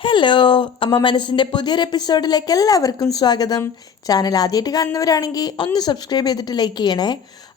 Hello, അമ്മ മനസ്സിൻ്റെ പുതിയൊരു എപ്പിസോഡിലേക്ക് എല്ലാവർക്കും സ്വാഗതം. ചാനൽ ആദ്യമായിട്ട് കാണുന്നവരാണെങ്കിൽ ഒന്ന് സബ്സ്ക്രൈബ് ചെയ്തിട്ട് ലൈക്ക് ചെയ്യണേ.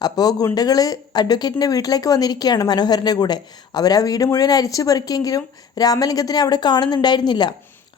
അപ്പോൾ ഗുണ്ടകൾ അഡ്വക്കേറ്റിൻ്റെ വീട്ടിലേക്ക് വന്നിരിക്കുകയാണ് മനോഹറിൻ്റെ കൂടെ. അവർ ആ വീട് മുഴുവൻ അരിച്ചു പെറുക്കിയെങ്കിലും രാമലിംഗത്തിനെ അവിടെ കാണുന്നുണ്ടായിരുന്നില്ല.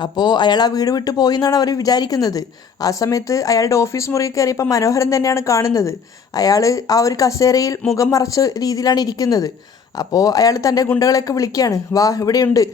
അപ്പോൾ അയാൾ ആ വീട് വിട്ട് പോയി എന്നാണ് അവർ വിചാരിക്കുന്നത്. ആ സമയത്ത് അയാളുടെ ഓഫീസ് മുറിയിൽ കയറിയപ്പോൾ മനോഹരൻ തന്നെയാണ് കാണുന്നത്. അയാൾ ആ ഒരു കസേരയിൽ മുഖം മറച്ച രീതിയിലാണ് ഇരിക്കുന്നത്. അപ്പോൾ അയാൾ തൻ്റെ ഗുണ്ടകളെയൊക്കെ വിളിക്കുകയാണ്, വാ ഇവിടെയുണ്ട്.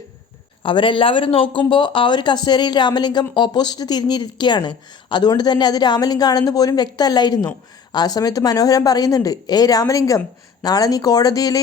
അവരെല്ലാവരും നോക്കുമ്പോൾ ആ ഒരു കസേരയിൽ രാമലിംഗം ഓപ്പോസിറ്റ് തിരിഞ്ഞിരിക്കുകയാണ്. അതുകൊണ്ട് തന്നെ അത് രാമലിംഗമാണെന്ന് പോലും വ്യക്തമല്ലായിരുന്നു. ആ സമയത്ത് മനോഹരൻ പറയുന്നുണ്ട്, രാമലിംഗം, നാളെ നീ കോടതിയിൽ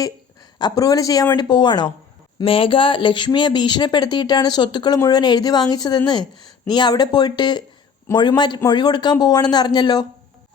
അപ്രൂവൽ ചെയ്യാൻ വേണ്ടി പോവാണോ? മേഘ ലക്ഷ്മിയെ ഭീഷണിപ്പെടുത്തിയിട്ടാണ് സ്വത്തുക്കൾ മുഴുവൻ എഴുതി വാങ്ങിച്ചതെന്ന് നീ അവിടെ പോയിട്ട് മൊഴി കൊടുക്കാൻ പോവാണെന്ന് അറിഞ്ഞല്ലോ.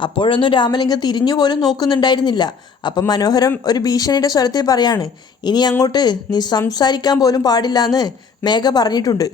അപ്പോഴൊന്നും രാമലിംഗം തിരിഞ്ഞു പോലും നോക്കുന്നുണ്ടായിരുന്നില്ല. അപ്പം മനോഹരം ഒരു ഭീഷണിയുടെ സ്വരത്തിൽ പറയാണ്, ഇനി അങ്ങോട്ട് നീ സംസാരിക്കാൻ പോലും പാടില്ല എന്ന് മേഘ പറഞ്ഞിട്ടുണ്ട്.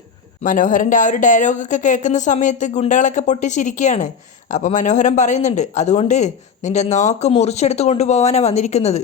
മനോഹരൻ്റെ ആ ഒരു ഡയലോഗൊക്കെ കേൾക്കുന്ന സമയത്ത് ഗുണ്ടകളൊക്കെ പൊട്ടിച്ചിരിക്കുകയാണ്. അപ്പോൾ മനോഹരം പറയുന്നുണ്ട്, അതുകൊണ്ട് നിന്റെ നാക്ക് മുറിച്ചെടുത്ത് കൊണ്ടുപോകാനാണ് വന്നിരിക്കുന്നത്.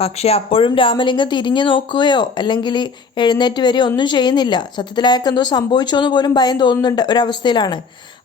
പക്ഷേ അപ്പോഴും രാമലിംഗം തിരിഞ്ഞു നോക്കുകയോ അല്ലെങ്കിൽ എഴുന്നേറ്റ് വരികയോ ഒന്നും ചെയ്യുന്നില്ല. സത്യത്തിൽ അയാൾക്ക് എന്തോ സംഭവിച്ചോ എന്ന് പോലും ഭയം തോന്നുന്നുണ്ട് ഒരവസ്ഥയിലാണ്.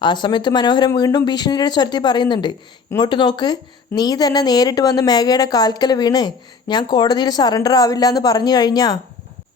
ആ സമയത്ത് മനോഹരം വീണ്ടും ഭീഷണിയുടെ സ്വരത്തിൽ പറയുന്നുണ്ട്, ഇങ്ങോട്ട് നോക്ക്, നീ തന്നെ നേരിട്ട് വന്ന് മേഘയുടെ കാൽക്കൽ വീണ് ഞാൻ കോടതിയിൽ സറണ്ടർ ആവില്ല എന്ന് പറഞ്ഞു കഴിഞ്ഞാൽ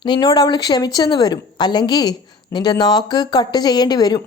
നിന്നോട് അവൾ ക്ഷമിച്ചെന്ന് വരും, അല്ലെങ്കിൽ നിന്റെ നാക്ക് കട്ട് ചെയ്യേണ്ടി വരും.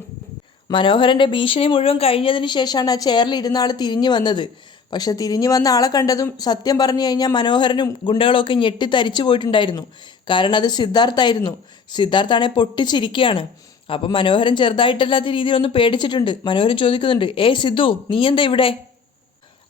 മനോഹരൻ്റെ ഭീഷണി മുഴുവൻ കഴിഞ്ഞതിന് ശേഷമാണ് ആ ചെയറിൽ ഇരുന്ന ആൾ തിരിഞ്ഞു വന്നത്. പക്ഷെ തിരിഞ്ഞു വന്ന ആളെ കണ്ടതും സത്യം പറഞ്ഞു കഴിഞ്ഞാൽ മനോഹരനും ഗുണ്ടകളൊക്കെ ഞെട്ടിത്തരിച്ചു പോയിട്ടുണ്ടായിരുന്നു. കാരണം അത് സിദ്ധാർത്ഥായിരുന്നു. സിദ്ധാർത്ഥാണെ പൊട്ടിച്ചിരിക്കുകയാണ്. അപ്പം മനോഹരൻ ചെറുതായിട്ടല്ലാത്ത രീതിയിലൊന്ന് പേടിച്ചിട്ടുണ്ട്. മനോഹരൻ ചോദിക്കുന്നുണ്ട്, സിദ്ധു, നീ എന്താ ഇവിടെ?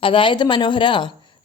അതായത് മനോഹര,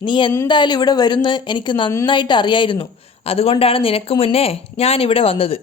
നീ എന്തായാലും ഇവിടെ വരുമെന്ന് എനിക്ക് നന്നായിട്ട് അറിയായിരുന്നു. അതുകൊണ്ടാണ് നിനക്ക് മുന്നേ ഞാനിവിടെ വന്നത്.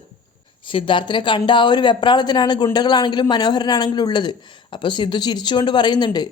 സിദ്ധാർത്ഥിനെ കണ്ട ആ ഒരു വെപ്രാളത്തിനാണ് ഗുണ്ടകളാണെങ്കിലും മനോഹരനാണെങ്കിലും ഉള്ളത്. അപ്പോൾ സിദ്ധു ചിരിച്ചുകൊണ്ട് പറയുന്നുണ്ട്,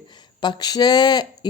പക്ഷേ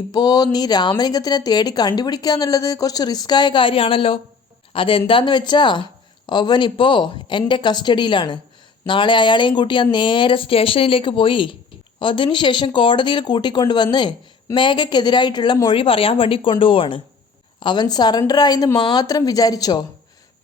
ഇപ്പോൾ നീ രാമലിംഗത്തിനെ തേടി കണ്ടുപിടിക്കുക എന്നുള്ളത് കുറച്ച് റിസ്ക്കായ കാര്യമാണല്ലോ. അതെന്താന്ന് വെച്ചാൽ അവനിപ്പോൾ എൻ്റെ കസ്റ്റഡിയിലാണ്. നാളെ അയാളെയും കൂട്ടി ഞാൻ നേരെ സ്റ്റേഷനിലേക്ക് പോയി അതിനുശേഷം കോടതിയിൽ കൂട്ടിക്കൊണ്ടുവന്ന് മേഘയ്ക്കെതിരായിട്ടുള്ള മൊഴി പറയാൻ വേണ്ടി കൊണ്ടുപോവാണ്. അവൻ സറണ്ടറായെന്ന് മാത്രം വിചാരിച്ചോ,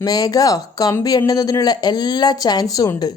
മേഘ കമ്പി എണ്ണുന്നതിനുള്ള എല്ലാ ചാൻസും ഉണ്ട്.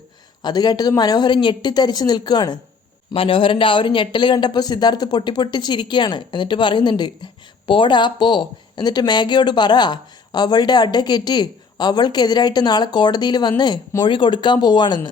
അത് കേട്ടത് മനോഹരൻ ഞെട്ടിത്തരിച്ച് നിൽക്കുകയാണ്. മനോഹരൻ്റെ ആ ഒരു ഞെട്ടൽ കണ്ടപ്പോൾ സിദ്ധാർത്ഥ് പൊട്ടിച്ചിരിക്കുകയാണ്. എന്നിട്ട് പറയുന്നുണ്ട്, പോടാ പോ, എന്നിട്ട് മേഘയോട് പറ അവളുടെ അഡ്വക്കേറ്റ് അവൾക്കെതിരായിട്ട് നാളെ കോടതിയിൽ വന്ന് മൊഴി കൊടുക്കാൻ പോവാണെന്ന്.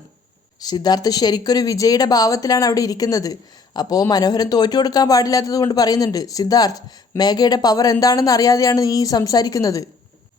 സിദ്ധാർത്ഥ് ശരിക്കൊരു വിജയുടെ ഭാവത്തിലാണ് അവിടെ ഇരിക്കുന്നത്. അപ്പോൾ മനോഹരൻ തോറ്റു കൊടുക്കാൻ പാടില്ലാത്തത് കൊണ്ട് പറയുന്നുണ്ട്, സിദ്ധാർത്ഥ്, മേഘയുടെ പവർ എന്താണെന്ന് അറിയാതെയാണ് നീ സംസാരിക്കുന്നത്.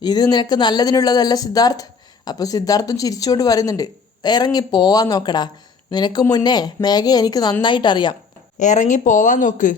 ഇത് നിനക്ക് നല്ലതിനുള്ളതല്ല സിദ്ധാർത്ഥ്. അപ്പോൾ സിദ്ധാർത്ഥും ചിരിച്ചുകൊണ്ട് പറയുന്നുണ്ട്, ഇറങ്ങി പോവാൻ നോക്കടാ, നിനക്ക് മുന്നേ മേഘയെ എനിക്ക് നന്നായിട്ടറിയാം, ഇറങ്ങി പോവാൻ നോക്ക്.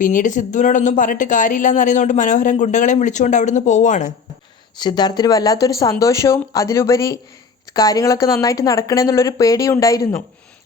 പിന്നീട് സിദ്ധുവിനോടൊന്നും പറഞ്ഞിട്ട് കാര്യമില്ല എന്നറിയുന്നതുകൊണ്ട് മനോഹരൻ ഗുണ്ടകളെയും വിളിച്ചുകൊണ്ട് അവിടുന്ന് പോവുകയാണ്. സിദ്ധാർത്ഥിന് വല്ലാത്തൊരു സന്തോഷവും അതിലുപരി കാര്യങ്ങളൊക്കെ നന്നായിട്ട് നടക്കണമെന്നുള്ളൊരു പേടിയും ഉണ്ടായിരുന്നു.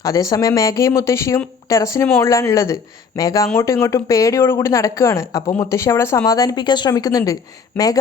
അതേസമയം മേഘയും മുത്തശ്ശിയും ടെറസിന് മുകളിലാണുള്ളത്. മേഘ അങ്ങോട്ടും ഇങ്ങോട്ടും പേടിയോടുകൂടി നടക്കുകയാണ്. അപ്പോൾ മുത്തശ്ശി അവളെ സമാധാനിപ്പിക്കാൻ ശ്രമിക്കുന്നുണ്ട്. മേഘ,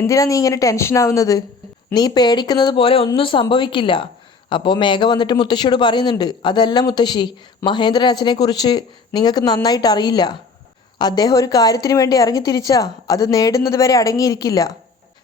എന്തിനാ നീ ഇങ്ങനെ ടെൻഷനാവുന്നത്? നീ പേടിക്കുന്നത് പോലെ ഒന്നും സംഭവിക്കില്ല. അപ്പോൾ മേഘ വന്നിട്ട് മുത്തശ്ശിയോട് പറയുന്നുണ്ട്, അതല്ല മുത്തശ്ശി, മഹേന്ദ്രൻ അച്ഛനെക്കുറിച്ച് നിങ്ങൾക്ക് നന്നായിട്ട് അറിയില്ല. അദ്ദേഹം ഒരു കാര്യത്തിന് വേണ്ടി ഇറങ്ങിത്തിരിച്ചാ അത് നേടുന്നത് വരെ അടങ്ങിയിരിക്കില്ല.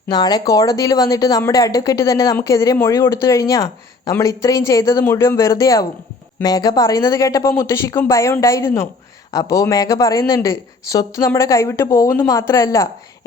നാളെ കോടതിയിൽ വന്നിട്ട് നമ്മുടെ അഡ്വക്കേറ്റ് തന്നെ നമുക്കെതിരെ മൊഴി കൊടുത്തു കഴിഞ്ഞാൽ നമ്മൾ ഇത്രയും ചെയ്തത് മുഴുവൻ വെറുതെ ആവും. മേഘ പറയുന്നത് കേട്ടപ്പോൾ മുത്തശ്ശിക്കും ഭയം ഉണ്ടായിരുന്നു. അപ്പോൾ മേഘ പറയുന്നുണ്ട്, സ്വത്ത് നമ്മുടെ കൈവിട്ട് പോകുന്നു മാത്രമല്ല,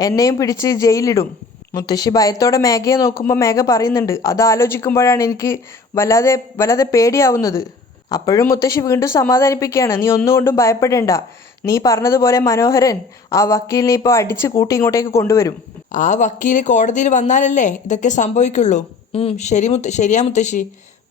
എന്നെയും പിടിച്ച് ജയിലിടും. മുത്തശ്ശി ഭയത്തോടെ മേഘയെ നോക്കുമ്പോൾ മേഘ പറയുന്നുണ്ട്, അത് ആലോചിക്കുമ്പോഴാണ് എനിക്ക് വല്ലാതെ പേടിയാവുന്നത്. അപ്പോഴും മുത്തശ്ശി വീണ്ടും സമാധാനിപ്പിക്കുകയാണ്, നീ ഒന്നുകൊണ്ടും ഭയപ്പെടേണ്ട. നീ പറഞ്ഞതുപോലെ മനോഹരൻ ആ വക്കീലിനെ ഇപ്പോൾ അടിച്ച് കൂട്ടി ഇങ്ങോട്ടേക്ക് കൊണ്ടുവരും. ആ വക്കീൽ കോടതിയിൽ വന്നാലല്ലേ ഇതൊക്കെ സംഭവിക്കുള്ളൂ. ശരിയാ മുത്തശ്ശി,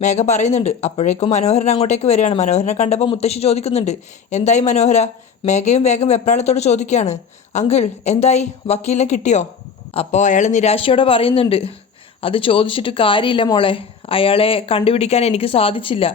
മേഘ പറയുന്നുണ്ട്. അപ്പോഴേക്കും മനോഹരൻ അങ്ങോട്ടേക്ക് വരികയാണ്. മനോഹരനെ കണ്ടപ്പോൾ മുത്തശ്ശി ചോദിക്കുന്നുണ്ട്, എന്തായി മനോഹര? മേഘയും വേഗം വെപ്രാളത്തോട് ചോദിക്കുകയാണ്, അങ്കിൾ എന്തായി, വക്കീലിനെ കിട്ടിയോ? അപ്പോൾ അയാൾ നിരാശയോടെ പറയുന്നുണ്ട്, അത് ചോദിച്ചിട്ട് കാര്യമില്ല മോളെ, അയാളെ കണ്ടുപിടിക്കാൻ എനിക്ക് സാധിച്ചില്ല.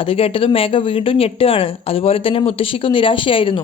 അത് കേട്ടതും മേഘ വീണ്ടും ഞെട്ടുകയാണ്. അതുപോലെ തന്നെ മുത്തശ്ശിക്കും നിരാശയായിരുന്നു.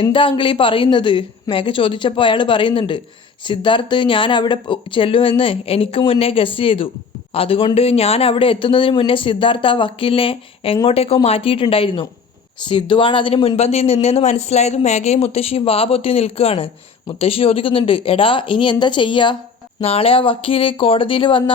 എന്താ അങ്കിൾ ഈ പറയുന്നത്? മേഘ ചോദിച്ചപ്പോൾ അയാൾ പറയുന്നുണ്ട്, സിദ്ധാർത്ഥ് ഞാൻ അവിടെ ചെല്ലുമെന്ന് എനിക്ക് മുന്നേ ഗസ് ചെയ്തു. അതുകൊണ്ട് ഞാൻ അവിടെ എത്തുന്നതിന് മുന്നേ സിദ്ധാർത്ഥ് ആ വക്കീലിനെ എങ്ങോട്ടേക്കോ മാറ്റിയിട്ടുണ്ടായിരുന്നു. സിദ്ധുവാണ് അതിന് മുൻപന്തിയിൽ നിന്നെന്ന് മനസ്സിലായതും മേഘയും മുത്തശ്ശിയും വാ പൊത്തി നിൽക്കുകയാണ്. മുത്തശ്ശി ചോദിക്കുന്നുണ്ട്, എടാ ഇനി എന്താ ചെയ്യുക? നാളെ ആ വക്കീൽ കോടതിയിൽ വന്ന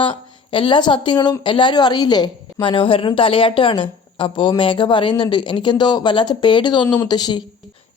എല്ലാ സത്യങ്ങളും എല്ലാവരും അറിയില്ലേ? മനോഹരനും തലയാട്ടാണ്. അപ്പോൾ മേഘ പറയുന്നുണ്ട്, എനിക്കെന്തോ വല്ലാത്ത പേടി തോന്നുന്നു മുത്തശ്ശി.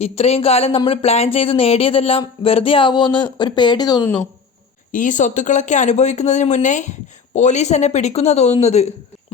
ഇത്രയും കാലം നമ്മൾ പ്ലാൻ ചെയ്ത് നേടിയതെല്ലാം വെറുതെ ആവുമോയെന്ന് ഒരു പേടി തോന്നുന്നു. ഈ സ്വത്തുക്കളൊക്കെ അനുഭവിക്കുന്നതിന് മുന്നേ പോലീസ് എന്നെ പിടിക്കുന്ന തോന്നുന്നത്.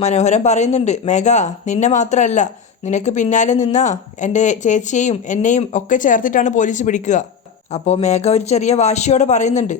മനോഹരൻ പറയുന്നുണ്ട്, മേഘ നിന്നെ മാത്രമല്ല, നിനക്ക് പിന്നാലെ നിന്ന എൻ്റെ ചേച്ചിയെയും എന്നെയും ഒക്കെ ചേർത്തിട്ടാണ് പോലീസ് പിടിക്കുക. അപ്പോൾ മേഘ ഒരു ചെറിയ വാശിയോടെ പറയുന്നുണ്ട്,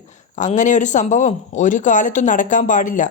അങ്ങനെ ഒരു സംഭവം ഒരു കാലത്തും നടക്കാൻ പാടില്ല,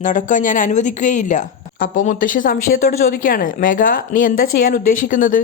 നടക്കാൻ ഞാൻ അനുവദിക്കുകയില്ല. അപ്പോൾ മുത്തശ്ശി സംശയത്തോട് ചോദിക്കുകയാണ്, മേഘ നീ എന്താ ചെയ്യാൻ ഉദ്ദേശിക്കുന്നത്?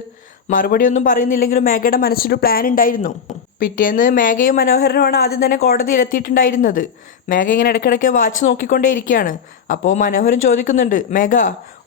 മറുപടി ഒന്നും പറയുന്നില്ലെങ്കിലും മേഘയുടെ മനസ്സിലൊരു പ്ലാൻ ഉണ്ടായിരുന്നു. പിറ്റേന്ന് മേഘയും മനോഹരനുമാണ് ആദ്യം തന്നെ കോടതിയിൽ എത്തിയിട്ടുണ്ടായിരുന്നത്. മേഘ ഇങ്ങനെ ഇടയ്ക്കിടയ്ക്ക് വാച്ച് നോക്കിക്കൊണ്ടേ ഇരിക്കുകയാണ്. അപ്പോൾ മനോഹരൻ ചോദിക്കുന്നുണ്ട്, മേഘ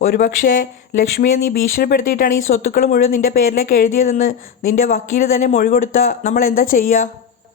ഒരുപക്ഷെ ലക്ഷ്മിയെ നീ ഭീഷണിപ്പെടുത്തിയിട്ടാണ് ഈ സ്വത്തുക്കൾ മുഴുവൻ നിന്റെ പേരിലേക്ക് എഴുതിയതെന്ന് നിന്റെ വക്കീൽ തന്നെ മൊഴി കൊടുത്താൽ നമ്മൾ എന്താ ചെയ്യുക?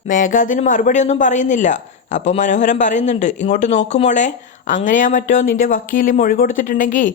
മേഘ അതിന് മറുപടി ഒന്നും പറയുന്നില്ല. അപ്പോൾ മനോഹരൻ പറയുന്നുണ്ട്, ഇങ്ങോട്ട് നോക്കുമോളെ, അങ്ങനെയാ മറ്റോ നിന്റെ വക്കീൽ മൊഴി കൊടുത്തിട്ടുണ്ടെങ്കിൽ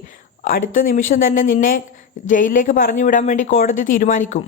അടുത്ത നിമിഷം തന്നെ നിന്നെ ജയിലിലേക്ക് പറഞ്ഞു വിടാൻ വേണ്ടി കോടതി തീരുമാനിക്കും.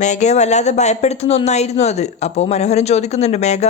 മേഘയെ വല്ലാതെ ഭയപ്പെടുത്തുന്ന ഒന്നായിരുന്നു അത്. അപ്പോൾ മനോഹരൻ ചോദിക്കുന്നുണ്ട്, മേഘ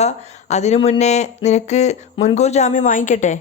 അതിനു മുന്നേ നിനക്ക് മുൻകൂർ ജാമ്യം വാങ്ങിക്കട്ടെ?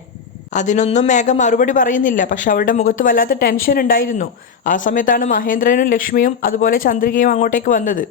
അതിനൊന്നും മേഘ മറുപടി പറയുന്നില്ല. പക്ഷെ അവളുടെ മുഖത്ത് വല്ലാത്ത ടെൻഷൻ ഉണ്ടായിരുന്നു. ആ സമയത്താണ് മഹേന്ദ്രനും ലക്ഷ്മിയും അതുപോലെ ചന്ദ്രികയും അങ്ങോട്ടേക്ക് വന്നത്.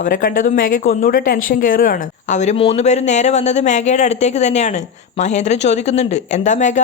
അവരെ കണ്ടതും മേഘയ്ക്ക് ഒന്നുകൂടെ ടെൻഷൻ കയറുകയാണ്. അവർ മൂന്നുപേരും നേരെ വന്നത് മേഘയുടെ അടുത്തേക്ക് തന്നെയാണ്. മഹേന്ദ്രൻ ചോദിക്കുന്നുണ്ട്, എന്താ മേഘ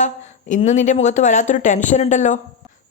ഇന്ന് നിന്റെ മുഖത്ത് വല്ലാത്തൊരു ടെൻഷൻ ഉണ്ടല്ലോ?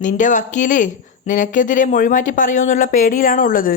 നിന്റെ വക്കീല് നിനക്കെതിരെ മൊഴിമാറ്റി പറയുമെന്നുള്ള പേടിയിലാണോ ഉള്ളത്?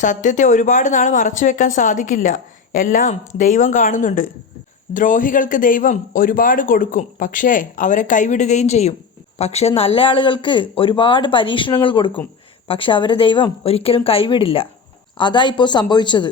സത്യത്തെ ഒരുപാട് നാൾ മറച്ചു വെക്കാൻ സാധിക്കില്ല, എല്ലാം ദൈവം കാണുന്നുണ്ട്. ദ്രോഹികൾക്ക് ദൈവം ഒരുപാട് കൊടുക്കും, പക്ഷേ അവരെ കൈവിടുകയും ചെയ്യും. പക്ഷേ നല്ല ആളുകൾക്ക് ഒരുപാട് പരീക്ഷണങ്ങൾ കൊടുക്കും, പക്ഷെ അവരെ ദൈവം ഒരിക്കലും കൈവിടില്ല. അതാ ഇപ്പോൾ സംഭവിച്ചത്.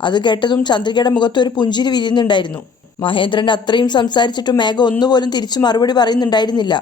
അത് കേട്ടതും ചന്ദ്രികയുടെ മുഖത്ത് ഒരു പുഞ്ചിരി വിരിയുന്നുണ്ടായിരുന്നു. മഹേന്ദ്രൻ അത്രയും സംസാരിച്ചിട്ടും മേഘ ഒന്നുപോലും തിരിച്ചു മറുപടി പറയുന്നുണ്ടായിരുന്നില്ല.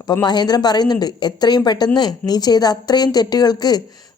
അപ്പം മഹേന്ദ്രൻ പറയുന്നുണ്ട്, എത്രയും പെട്ടെന്ന് നീ ചെയ്ത അത്രയും തെറ്റുകൾക്ക്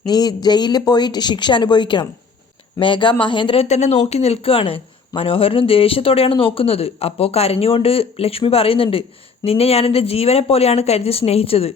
നീ ജയിലിൽ പോയിട്ട് ശിക്ഷ അനുഭവിക്കണം. മേഘ മഹേന്ദ്രനെ തന്നെ നോക്കി നിൽക്കുകയാണ്. മനോഹരനും ദേഷ്യത്തോടെയാണ് നോക്കുന്നത്. അപ്പോൾ കരഞ്ഞുകൊണ്ട് ലക്ഷ്മി പറയുന്നുണ്ട്, നിന്നെ ഞാൻ എൻ്റെ ജീവനെ പോലെയാണ് കരുതി സ്നേഹിച്ചത്.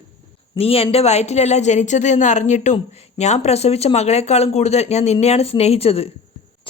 നീ എൻ്റെ വയറ്റിലല്ല ജനിച്ചത് എന്ന് അറിഞ്ഞിട്ടും ഞാൻ പ്രസവിച്ച മകളെക്കാളും കൂടുതൽ ഞാൻ നിന്നെയാണ് സ്നേഹിച്ചത്.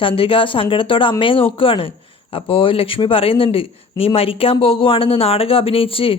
ചന്ദ്രിക സങ്കടത്തോടെ അമ്മയെ നോക്കുകയാണ്. അപ്പോൾ ലക്ഷ്മി പറയുന്നുണ്ട്, നീ മരിക്കാൻ പോകുവാണെന്ന് നാടകം അഭിനയിച്ച്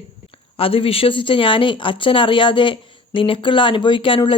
അത് വിശ്വസിച്ച ഞാൻ അച്ഛൻ അറിയാതെ നിനക്കുള്ള അനുഭവിക്കാനുള്ള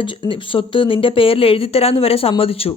സ്വത്ത് നിന്റെ പേരിൽ എഴുതിത്തരാമെന്ന് വരെ സമ്മതിച്ചു.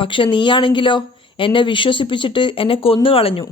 പക്ഷെ നീയാണെങ്കിലോ എന്നെ വിശ്വസിപ്പിച്ചിട്ട് എന്നെ കൊന്നുകളഞ്ഞു.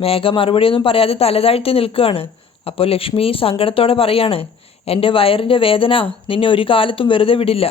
മേഘ മറുപടിയൊന്നും പറയാതെ തലതാഴ്ത്തി നിൽക്കുകയാണ്. അപ്പോൾ ലക്ഷ്മി സങ്കടത്തോടെ പറയാണ്, എൻ്റെ വയറിൻ്റെ വേദന നിന്നെ ഒരു കാലത്തും വെറുതെ വിടില്ല.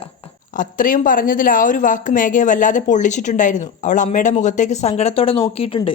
അത്രയും പറഞ്ഞതിൽ ആ ഒരു വാക്ക് മേഘയെ വല്ലാതെ പൊള്ളിച്ചിട്ടുണ്ടായിരുന്നു. അവൾ അമ്മയുടെ മുഖത്തേക്ക് സങ്കടത്തോടെ നോക്കിയിട്ടുണ്ട്.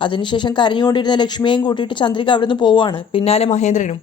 അതിനുശേഷം കരഞ്ഞുകൊണ്ടിരുന്ന ലക്ഷ്മിയെയും കൂട്ടിയിട്ട് ചന്ദ്രിക അവിടുന്ന് പോവുകയാണ്. പിന്നാലെ മഹേന്ദ്രനും.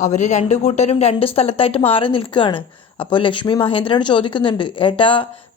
അവർ രണ്ടു കൂട്ടരും രണ്ട് സ്ഥലത്തായിട്ട് മാറി നിൽക്കുകയാണ്. അപ്പോൾ ലക്ഷ്മി മഹേന്ദ്രനോട് ചോദിക്കുന്നുണ്ട്, ഏട്ടാ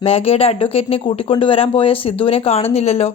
മേഘയുടെ അഡ്വക്കേറ്റിനെ കൂട്ടിക്കൊണ്ടുവരാൻ പോയ സിദ്ധുവിനെ കാണുന്നില്ലല്ലോ?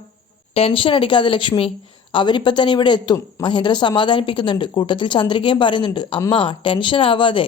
ടെൻഷൻ അടിക്കാതെ ലക്ഷ്മി, അവരിപ്പോൾ തന്നെ ഇവിടെ എത്തും. മഹേന്ദ്രൻ സമാധാനിപ്പിക്കുന്നുണ്ട്. കൂട്ടത്തിൽ ചന്ദ്രികയും പറയുന്നുണ്ട്, അമ്മ ടെൻഷൻ ആവാതെ,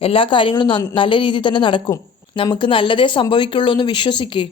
എല്ലാ കാര്യങ്ങളും നല്ല രീതിയിൽ തന്നെ നടക്കും. നമുക്ക് നല്ലതേ സംഭവിക്കുള്ളൂ എന്ന് വിശ്വസിക്ക്.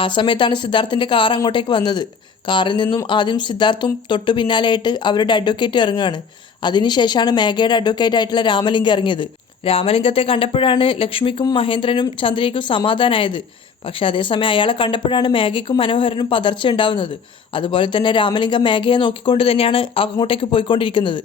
ആ സമയത്താണ് സിദ്ധാർത്ഥിൻ്റെ കാർ അങ്ങോട്ടേക്ക് വന്നത്. കാറിൽ നിന്നും ആദ്യം സിദ്ധാർത്ഥും തൊട്ടു പിന്നാലെയായിട്ട് അവരുടെ അഡ്വക്കേറ്റ് ഇറങ്ങുകയാണ്. അതിനുശേഷമാണ് മേഘയുടെ അഡ്വക്കേറ്റ് ആയിട്ടുള്ള രാമലിംഗം ഇറങ്ങിയത്. രാമലിംഗത്തെ കണ്ടപ്പോഴാണ് ലക്ഷ്മിക്കും മഹേന്ദ്രനും ചന്ദ്രികയ്ക്കും സമാധാനമായത്. പക്ഷെ അതേസമയം അയാളെ കണ്ടപ്പോഴാണ് മേഘയ്ക്കും മനോഹരനും പതർച്ച ഉണ്ടാവുന്നത്. അതുപോലെ തന്നെ രാമലിംഗം മേഘയെ നോക്കിക്കൊണ്ട് തന്നെയാണ് അങ്ങോട്ടേക്ക് പോയിക്കൊണ്ടിരിക്കുന്നത്.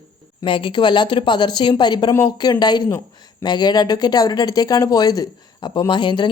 മേഘയ്ക്ക് വല്ലാത്തൊരു പതർച്ചയും പരിഭ്രമവും ഒക്കെ ഉണ്ടായിരുന്നു. മേഘയുടെ അഡ്വക്കേറ്റ് അവരുടെ അടുത്തേക്കാണ് പോയത്. അപ്പോൾ മഹേന്ദ്രൻ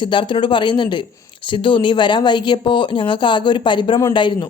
സിദ്ധാർത്ഥിനോട് പറയുന്നുണ്ട്, സിദ്ധു നീ വരാൻ വൈകിയപ്പോൾ ഞങ്ങൾക്ക് ആകെ ഒരു പരിഭ്രമം ഉണ്ടായിരുന്നു.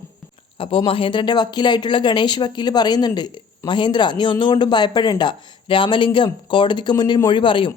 അപ്പോൾ മഹേന്ദ്രൻ്റെ വക്കീലായിട്ടുള്ള ഗണേഷ് വക്കീൽ പറയുന്നുണ്ട്, മഹേന്ദ്ര നീ ഒന്നുകൊണ്ടും ഭയപ്പെടേണ്ട, രാമലിംഗം കോടതിക്ക് മുന്നിൽ മൊഴി പറയും,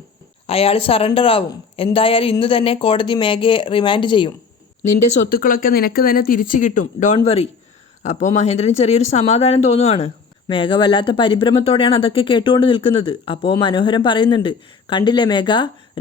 അയാൾ സറണ്ടർ ആവും. എന്തായാലും ഇന്ന് തന്നെ കോടതി മേഘയെ റിമാൻഡ് ചെയ്യും. നിന്റെ സ്വത്തുക്കളൊക്കെ നിനക്ക് തന്നെ തിരിച്ചു കിട്ടും, ഡോൺ വറി. അപ്പോൾ മഹേന്ദ്രന് ചെറിയൊരു സമാധാനം തോന്നുവാണ്. മേഘ വല്ലാത്ത പരിഭ്രമത്തോടെയാണ് അതൊക്കെ കേട്ടുകൊണ്ട് നിൽക്കുന്നത്. അപ്പോൾ മനോഹരൻ പറയുന്നുണ്ട്, കണ്ടില്ലേ മേഘ,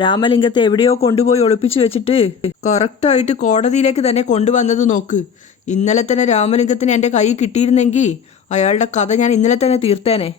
രാമലിംഗത്തെ എവിടെയോ കൊണ്ടുപോയി ഒളിപ്പിച്ചു വെച്ചിട്ട് കറക്റ്റായിട്ട് കോടതിയിലേക്ക് തന്നെ കൊണ്ടുവന്നത് നോക്ക്. ഇന്നലെ തന്നെ രാമലിംഗത്തിന് എൻ്റെ കൈ കിട്ടിയിരുന്നെങ്കിൽ അയാളുടെ കഥ ഞാൻ ഇന്നലെ തന്നെ തീർത്തേനെ.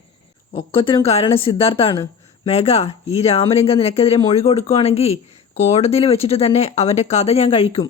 ഒക്കത്തിനും കാരണം സിദ്ധാർത്ഥാണ്. മേഘ, ഈ രാമലിംഗം നിനക്കെതിരെ മൊഴി കൊടുക്കുകയാണെങ്കിൽ കോടതിയിൽ വെച്ചിട്ട് തന്നെ അവൻ്റെ കഥ ഞാൻ കഴിക്കും.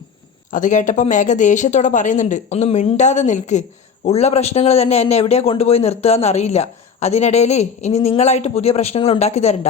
അത് കേട്ടപ്പോൾ മേഘ ദേഷ്യത്തോടെ പറയുന്നുണ്ട്, ഒന്നും മിണ്ടാതെ നിൽക്ക്. ഉള്ള പ്രശ്നങ്ങൾ തന്നെ എന്നെ എവിടെയാണ് കൊണ്ടുപോയി നിർത്തുക എന്നറിയില്ല. അതിനിടയിൽ ഇനി നിങ്ങളായിട്ട് പുതിയ പ്രശ്നങ്ങൾ ഉണ്ടാക്കി തരണ്ട.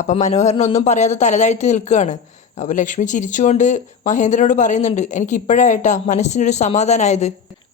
അപ്പം മനോഹരനൊന്നും പറയാതെ തലതാഴ്ത്തി നിൽക്കുകയാണ്. അപ്പോൾ ലക്ഷ്മി ചിരിച്ചുകൊണ്ട് മഹേന്ദ്രനോട് പറയുന്നുണ്ട്, എനിക്ക് ഇപ്പോഴായിട്ടാ മനസ്സിനൊരു സമാധാനമായത്.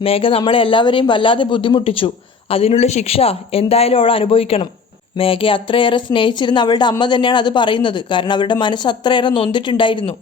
മേഘ നമ്മളെ എല്ലാവരെയും വല്ലാതെ ബുദ്ധിമുട്ടിച്ചു. അതിനുള്ള ശിക്ഷ എന്തായാലും അവൾ അനുഭവിക്കണം. മേഘയെ അത്രയേറെ സ്നേഹിച്ചിരുന്ന അവളുടെ അമ്മ തന്നെയാണ് അത് പറയുന്നത്. കാരണം അവരുടെ മനസ്സ് അത്രയേറെ നൊന്തിട്ടുണ്ടായിരുന്നു.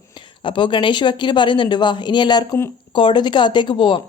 അപ്പോൾ ഗണേഷ് വക്കീൽ പറയുന്നുണ്ട്, വാ ഇനി എല്ലാവർക്കും കോടതിക്കകത്തേക്ക് പോവാം.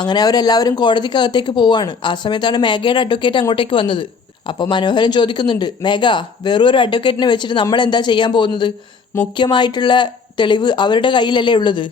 അങ്ങനെ അവരെല്ലാവരും കോടതിക്കകത്തേക്ക് പോവാണ്. ആ സമയത്താണ് മേഘയുടെ അഡ്വക്കേറ്റ് അങ്ങോട്ടേക്ക് വന്നത്. അപ്പോൾ മനോഹരൻ ചോദിക്കുന്നുണ്ട്, മേഘ, വെറും ഒരു അഡ്വക്കേറ്റിനെ വെച്ചിട്ട് നമ്മൾ എന്താ ചെയ്യാൻ പോകുന്നത്? മുഖ്യമായിട്ടുള്ള തെളിവ് അവരുടെ കയ്യിലല്ലേ ഉള്ളത്.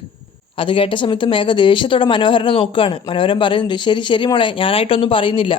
അത് കേട്ട സമയത്ത് മേഘ ദേഷ്യത്തോടെ മനോഹരനെ നോക്കുകയാണ്. മനോഹരൻ പറയുന്നുണ്ട്, ശരി ശരി മോളെ, ഞാനായിട്ടൊന്നും പറയുന്നില്ല.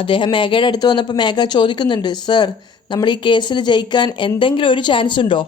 അദ്ദേഹം മേഘയുടെ അടുത്ത് വന്നപ്പോൾ മേഘ ചോദിക്കുന്നുണ്ട്, സർ, നമ്മൾ ഈ കേസിൽ ജയിക്കാൻ എന്തെങ്കിലും ഒരു ചാൻസ് ഉണ്ടോ?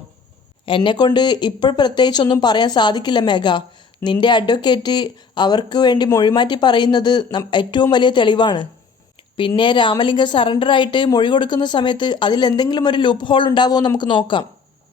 എന്നെക്കൊണ്ട് ഇപ്പോൾ പ്രത്യേകിച്ചൊന്നും പറയാൻ സാധിക്കില്ല മേഘ. നിന്റെ അഡ്വക്കേറ്റ് അവർക്ക് വേണ്ടി മൊഴിമാറ്റി പറയുന്നത് ഏറ്റവും വലിയ തെളിവാണ്. പിന്നെ രാമലിംഗം സറണ്ടറായിട്ട് മൊഴി കൊടുക്കുന്ന സമയത്ത് അതിൽ എന്തെങ്കിലും ഒരു ലൂപ്പ് ഹോൾ ഉണ്ടാവുമോ നമുക്ക് നോക്കാം.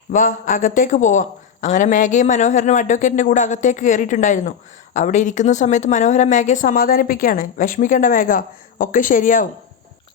വാ അകത്തേക്ക് പോവാം. അങ്ങനെ മേഘയും മനോഹരനും അഡ്വക്കേറ്റിൻ്റെ കൂടെ അകത്തേക്ക് കയറിയിട്ടുണ്ടായിരുന്നു. അവിടെ ഇരിക്കുന്ന സമയത്ത് മനോഹരൻ മേഘയെ സമാധാനിപ്പിക്കുകയാണ്. വിഷമിക്കേണ്ട മേഘ, ഒക്കെ ശരിയാവും.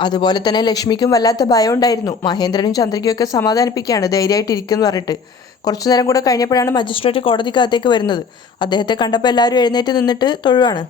അതുപോലെ തന്നെ ലക്ഷ്മിക്കും വല്ലാത്ത ഭയം ഉണ്ടായിരുന്നു. മഹേന്ദ്രനും ചന്ദ്രികയൊക്കെ സമാധാനിപ്പിക്കുകയാണ്, ധൈര്യമായിട്ടിരിക്കുമെന്ന് പറഞ്ഞിട്ട്. കുറച്ചു നേരം കൂടെ കഴിഞ്ഞപ്പോഴാണ് മജിസ്ട്രേറ്റ് കോടതിക്കകത്തേക്ക് വരുന്നത്. അദ്ദേഹത്തെ കണ്ടപ്പോൾ എല്ലാവരും എഴുന്നേറ്റ് നിന്നിട്ട് തൊഴുവാണ്.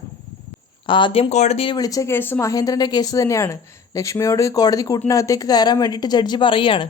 ആദ്യം കോടതിയിൽ വിളിച്ച കേസ് മഹേന്ദ്രൻ്റെ കേസ് തന്നെയാണ്. ലക്ഷ്മിയോട് കോടതി കൂട്ടിനകത്തേക്ക് കയറാൻ വേണ്ടിയിട്ട് ജഡ്ജി പറയുകയാണ്.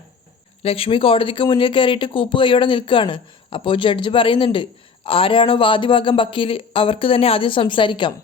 ലക്ഷ്മി കോടതിക്ക് മുന്നിൽ കയറിയിട്ട് കൂപ്പ് കൈയോടെ നിൽക്കുകയാണ്. അപ്പോൾ ജഡ്ജി പറയുന്നുണ്ട്, ആരാണോ വാദിഭാഗം വക്കീൽ അവർക്ക് തന്നെ ആദ്യം സംസാരിക്കാം.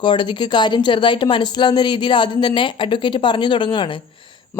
കോടതിക്ക് കാര്യം ചെറുതായിട്ട് മനസ്സിലാവുന്ന രീതിയിൽ ആദ്യം തന്നെ അഡ്വക്കേറ്റ് പറഞ്ഞു തുടങ്ങുകയാണ്.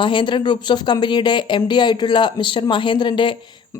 മഹേന്ദ്രൻ ഗ്രൂപ്പ്സ് ഓഫ് കമ്പനിയുടെ MD ആയിട്ടുള്ള മിസ്റ്റർ മഹേന്ദ്രൻ്റെ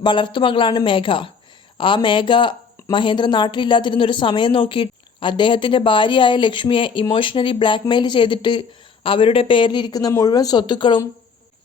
വളർത്തുമകളാണ് മേഘ. ആ മേഘ മഹേന്ദ്രൻ നാട്ടിലില്ലാതിരുന്നൊരു സമയം നോക്കി അദ്ദേഹത്തിൻ്റെ ഭാര്യയായ ലക്ഷ്മിയെ ഇമോഷണലി ബ്ലാക്ക്മെയിൽ ചെയ്തിട്ട് അവരുടെ പേരിലിരിക്കുന്ന മുഴുവൻ സ്വത്തുക്കളും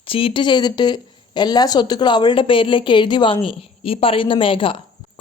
ചീറ്റ് ചെയ്തിട്ട് എല്ലാ സ്വത്തുക്കളും അവളുടെ പേരിലേക്ക് എഴുതി വാങ്ങി ഈ പറയുന്ന മേഘ.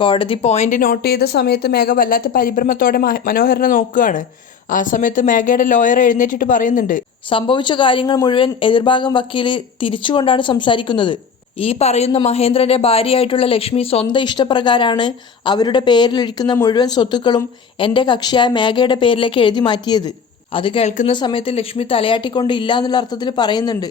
കോടതി പോയിന്റ് നോട്ട് ചെയ്ത സമയത്ത് മേഘ വല്ലാത്ത പരിഭ്രമത്തോടെ മനോഹരനെ നോക്കുകയാണ്. ആ സമയത്ത് മേഘയുടെ ലോയർ എഴുന്നേറ്റിട്ട് പറയുന്നുണ്ട്, സംഭവിച്ച കാര്യങ്ങൾ മുഴുവൻ എതിർഭാഗം വക്കീൽ തിരിച്ചുകൊണ്ടാണ് സംസാരിക്കുന്നത്. ഈ പറയുന്ന മഹേന്ദ്രൻ്റെ ഭാര്യയായിട്ടുള്ള ലക്ഷ്മി സ്വന്തം ഇഷ്ടപ്രകാരമാണ് അവരുടെ പേരിലിരിക്കുന്ന മുഴുവൻ സ്വത്തുക്കളും എൻ്റെ കക്ഷിയായ മേഘയുടെ പേരിലേക്ക് എഴുതി മാറ്റിയത്. അത് കേൾക്കുന്ന സമയത്ത് ലക്ഷ്മി തലയാട്ടിക്കൊണ്ട് ഇല്ല എന്നുള്ള അർത്ഥത്തിൽ പറയുന്നുണ്ട്.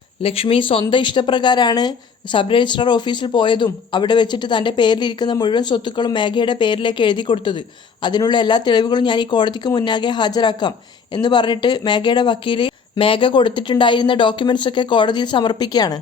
ലക്ഷ്മി സ്വന്തം ഇഷ്ടപ്രകാരമാണ് സബ് രജിസ്ട്രാർ ഓഫീസിൽ പോയതും അവിടെ വെച്ചിട്ട് തൻ്റെ പേരിലിരിക്കുന്ന മുഴുവൻ സ്വത്തുക്കളും മേഘയുടെ പേരിലേക്ക് എഴുതി കൊടുത്തത്. അതിനുള്ള എല്ലാ തെളിവുകളും ഞാൻ ഈ കോടതിക്ക് മുന്നാകെ ഹാജരാക്കാം എന്ന് പറഞ്ഞിട്ട് മേഘയുടെ വക്കീൽ മേഘ കൊടുത്തിട്ടുണ്ടായിരുന്ന ഡോക്യുമെൻറ്റ്സ് ഒക്കെ കോടതിയിൽ സമർപ്പിക്കുകയാണ്.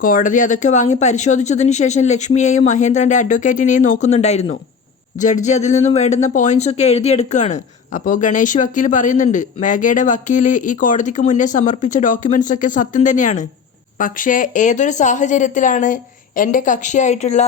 കോടതി അതൊക്കെ വാങ്ങി പരിശോധിച്ചതിന് ശേഷം ലക്ഷ്മിയെയും മഹേന്ദ്രൻ്റെ അഡ്വക്കേറ്റിനെയും നോക്കുന്നുണ്ടായിരുന്നു. ജഡ്ജി അതിൽ നിന്നും വേണ്ടുന്ന പോയിന്റ്സ് ഒക്കെ എഴുതിയെടുക്കുകയാണ്. അപ്പോൾ ഗണേഷ് വക്കീൽ പറയുന്നുണ്ട്, മേഘയുടെ വക്കീൽ ഈ കോടതിക്ക് മുന്നേ സമർപ്പിച്ച ഡോക്യുമെൻറ്റ്സ് ഒക്കെ സത്യം തന്നെയാണ്. പക്ഷേ ഏതൊരു സാഹചര്യത്തിലാണ് എൻ്റെ കക്ഷിയായിട്ടുള്ള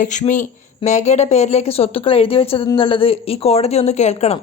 ലക്ഷ്മി മേഘയുടെ പേരിലേക്ക് സ്വത്തുക്കൾ എഴുതി വെച്ചതെന്നുള്ളത് ഈ കോടതി ഒന്ന് കേൾക്കണം.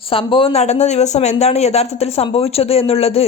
സംഭവം നടന്ന ദിവസം എന്താണ് യഥാർത്ഥത്തിൽ സംഭവിച്ചത് എന്നുള്ളത്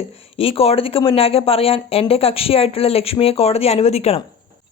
ഈ കോടതിക്ക് മുന്നാകെ പറയാൻ എൻ്റെ കക്ഷിയായിട്ടുള്ള ലക്ഷ്മിയെ കോടതി അനുവദിക്കണം.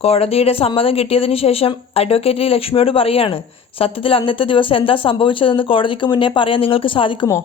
കോടതിയുടെ സമ്മതം കിട്ടിയതിന് ശേഷം അഡ്വക്കേറ്റ് ലക്ഷ്മിയോട് പറയുകയാണ്, സത്യത്തിൽ അന്നത്തെ ദിവസം എന്താ സംഭവിച്ചതെന്ന് കോടതിക്ക് മുന്നേ പറയാൻ നിങ്ങൾക്ക് സാധിക്കുമോ?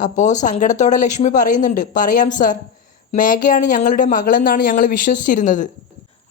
അപ്പോൾ സങ്കടത്തോടെ ലക്ഷ്മി പറയുന്നുണ്ട്, പറയാം സാർ, മേഘയാണ് ഞങ്ങളുടെ മകളെന്നാണ് ഞങ്ങൾ വിശ്വസിച്ചിരുന്നത്.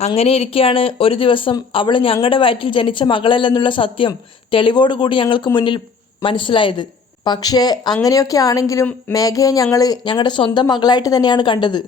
അങ്ങനെ ഇരിക്കെയാണ് ഒരു ദിവസം അവൾ ഞങ്ങളുടെ വയറ്റിൽ ജനിച്ച മകളല്ലെന്നുള്ള സത്യം തെളിവോടുകൂടി ഞങ്ങൾക്ക് മുന്നിൽ മനസ്സിലായത്. പക്ഷേ അങ്ങനെയൊക്കെ ആണെങ്കിലും മേഘയെ ഞങ്ങളുടെ സ്വന്തം മകളായിട്ട് തന്നെയാണ് കണ്ടത്.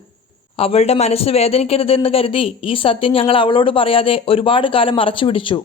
അവളുടെ മനസ്സ് വേദനിക്കരുതെന്ന് കരുതി ഈ സത്യം ഞങ്ങൾ അവളോട് പറയാതെ ഒരുപാട് കാലം മറച്ചു പിടിച്ചു.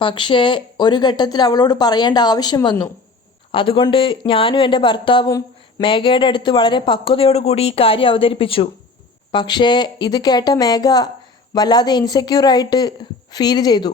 പക്ഷേ ഒരു ഘട്ടത്തിൽ അവളോട് പറയേണ്ട ആവശ്യം വന്നു. അതുകൊണ്ട് ഞാനും എൻ്റെ ഭർത്താവും മേഘയുടെ അടുത്ത് വളരെ പക്വതയോടുകൂടി ഈ കാര്യം അവതരിപ്പിച്ചു. പക്ഷേ ഇത് കേട്ട മേഘ വല്ലാതെ ഇൻസെക്യൂറായിട്ട് ഫീൽ ചെയ്തു.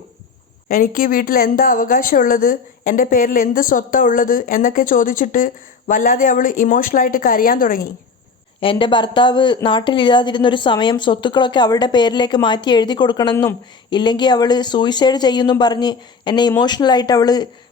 എനിക്ക് വീട്ടിൽ എന്താ അവകാശമുള്ളത്, എൻ്റെ പേരിൽ എന്ത് സ്വത്താണ് ഉള്ളത് എന്നൊക്കെ ചോദിച്ചിട്ട് വല്ലാതെ അവൾ ഇമോഷണലായിട്ട് കരയാൻ തുടങ്ങി. എൻ്റെ ഭർത്താവ് നാട്ടിലില്ലാതിരുന്നൊരു സമയം സ്വത്തുക്കളൊക്കെ അവളുടെ പേരിലേക്ക് മാറ്റി എഴുതി കൊടുക്കണമെന്നും ഇല്ലെങ്കിൽ അവൾ സൂയിസൈഡ് ചെയ്യുമെന്നും പറഞ്ഞ് എന്നെ ഇമോഷണലായിട്ട് അവൾ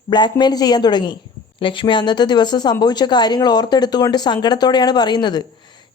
ബ്ലാക്ക്മെയിൽ ചെയ്യാൻ തുടങ്ങി. ലക്ഷ്മി അന്നത്തെ ദിവസം സംഭവിച്ച കാര്യങ്ങൾ ഓർത്തെടുത്തുകൊണ്ട് സങ്കടത്തോടെയാണ് പറയുന്നത്.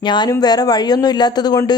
ഞാനും വേറെ വഴിയൊന്നും ഇല്ലാത്തത് കൊണ്ട്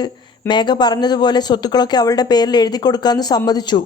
മേഘ പറഞ്ഞതുപോലെ സ്വത്തുക്കളൊക്കെ അവളുടെ പേരിൽ എഴുതി കൊടുക്കാമെന്ന് സമ്മതിച്ചു.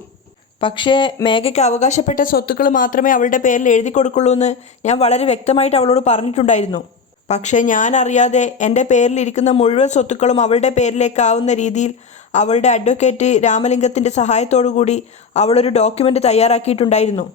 പക്ഷേ മേഘയ്ക്ക് അവകാശപ്പെട്ട സ്വത്തുക്കൾ മാത്രമേ അവളുടെ പേരിൽ എഴുതി കൊടുക്കുള്ളൂ എന്ന് ഞാൻ വളരെ വ്യക്തമായിട്ട് അവളോട് പറഞ്ഞിട്ടുണ്ടായിരുന്നു. പക്ഷേ ഞാൻ അറിയാതെ എൻ്റെ പേരിലിരിക്കുന്ന മുഴുവൻ സ്വത്തുക്കളും അവളുടെ പേരിലേക്കാവുന്ന രീതിയിൽ അവളുടെ അഡ്വക്കേറ്റ് രാമലിംഗത്തിൻ്റെ സഹായത്തോടുകൂടി അവളൊരു ഡോക്യുമെൻ്റ് തയ്യാറാക്കിയിട്ടുണ്ടായിരുന്നു.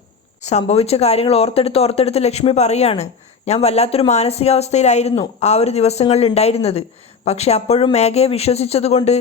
സംഭവിച്ച കാര്യങ്ങൾ ഓർത്തെടുത്ത് ലക്ഷ്മി പറയുകയാണ്, ഞാൻ വല്ലാത്തൊരു മാനസികാവസ്ഥയിലായിരുന്നു ആ ഒരു ദിവസങ്ങളിൽ ഉണ്ടായിരുന്നത്. പക്ഷെ അപ്പോഴും മേഘയെ വിശ്വസിച്ചതുകൊണ്ട്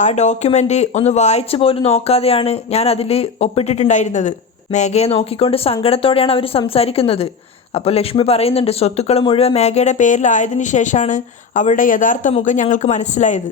ആ ഡോക്യുമെൻ്റ് ഒന്ന് വായിച്ചു പോലും നോക്കാതെയാണ് ഞാൻ അതിൽ ഒപ്പിട്ടിട്ടുണ്ടായിരുന്നത്. മേഘയെ നോക്കിക്കൊണ്ട് സങ്കടത്തോടെയാണ് അവർ സംസാരിക്കുന്നത്. അപ്പോൾ ലക്ഷ്മി പറയുന്നുണ്ട്, സ്വത്തുക്കൾ മുഴുവൻ മേഘയുടെ പേരിലായതിനു ശേഷമാണ് അവളുടെ യഥാർത്ഥ മുഖം ഞങ്ങൾക്ക് മനസ്സിലായത്.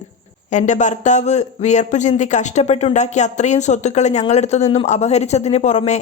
എൻ്റെ ഭർത്താവ് വിയർപ്പ് ചിന്തി കഷ്ടപ്പെട്ടുണ്ടാക്കി അത്രയും സ്വത്തുക്കൾ ഞങ്ങളടുത്തു നിന്നും അപഹരിച്ചതിന് പുറമെ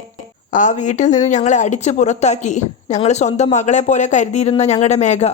ആ വീട്ടിൽ നിന്നും ഞങ്ങളെ അടിച്ച് പുറത്താക്കി. ഞങ്ങൾ സ്വന്തം മകളെ പോലെ കരുതിയിരുന്ന ഞങ്ങളുടെ മേഘ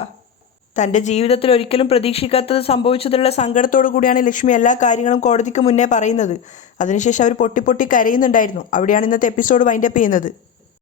തൻ്റെ ജീവിതത്തിൽ ഒരിക്കലും പ്രതീക്ഷിക്കാത്തത് സംഭവിച്ചതിലുള്ള സങ്കടത്തോടു കൂടിയാണ് ലക്ഷ്മി എല്ലാ കാര്യങ്ങളും കോടതിക്ക് മുന്നേ പറയുന്നത്. അതിനുശേഷം അവർ പൊട്ടി പൊട്ടി കരയുന്നുണ്ടായിരുന്നു. അവിടെയാണ് ഇന്നത്തെ എപ്പിസോഡ് വൈൻഡപ്പ് ചെയ്യുന്നത്.